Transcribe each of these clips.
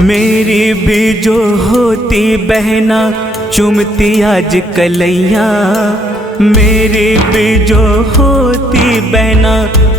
मेरी भी जो होती बहना चुमती आज कलैया, मेरी भी जो होती बहना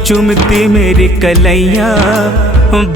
चुमती मेरी कलैया।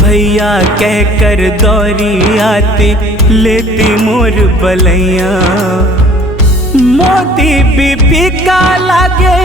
भैया कह कर दौरी आती लेती मोर बलैया। मोती भी फीका लागे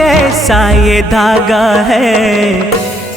ऐसा ये धागा है,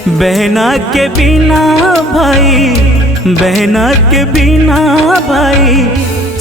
बहना के बिना भाई, बहना के बिना भाई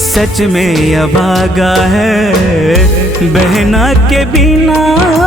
सच में अभागा है। बहना के बिना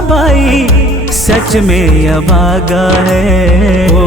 भाई सच में अभागा है। ओ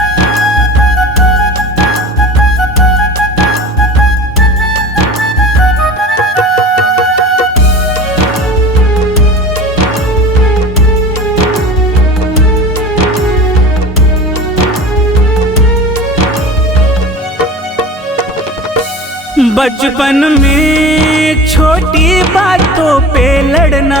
बचपन में छोटी बातों पे लड़ना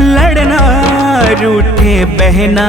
लड़ना, रूठे बहना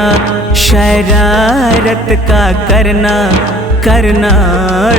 शरारत का करना करना,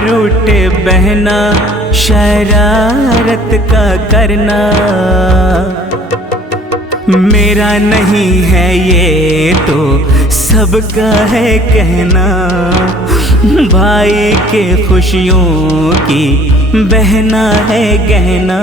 रूठे बहना शरारत का करना। मेरा नहीं है ये तो सबका है कहना, भाई के खुशियों की बहना है गहना।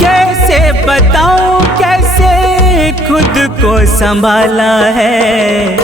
कैसे बताऊं कैसे खुद को संभाला है,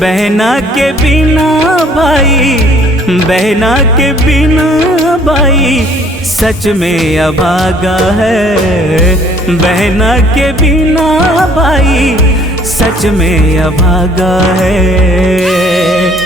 बहना के बिना भाई, बहना के बिना भाई सच में अभागा है। बहना के बिना भाई सच में अभागा है।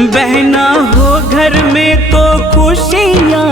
बहना हो घर में तो खुशियाँ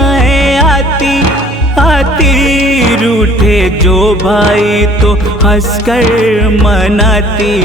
आती आती, रूठे जो भाई तो हंसकर मनाती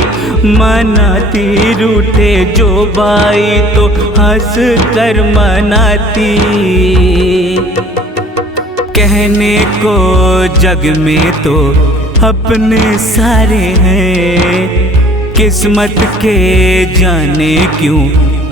मनाती, रूठे जो भाई तो हंसकर मनाती। कहने को जग में तो अपने सारे हैं, किस्मत के जाने क्यों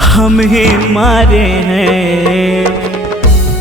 हम ही मारे हैं।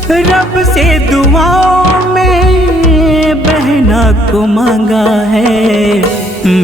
रब से दुआओं में बहना को मांगा है,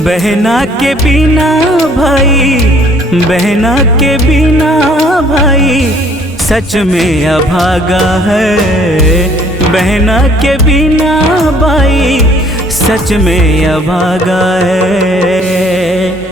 बहना के बिना भाई, बहना के बिना भाई सच में अभागा है। बहना के बिना भाई सच में अभागा है।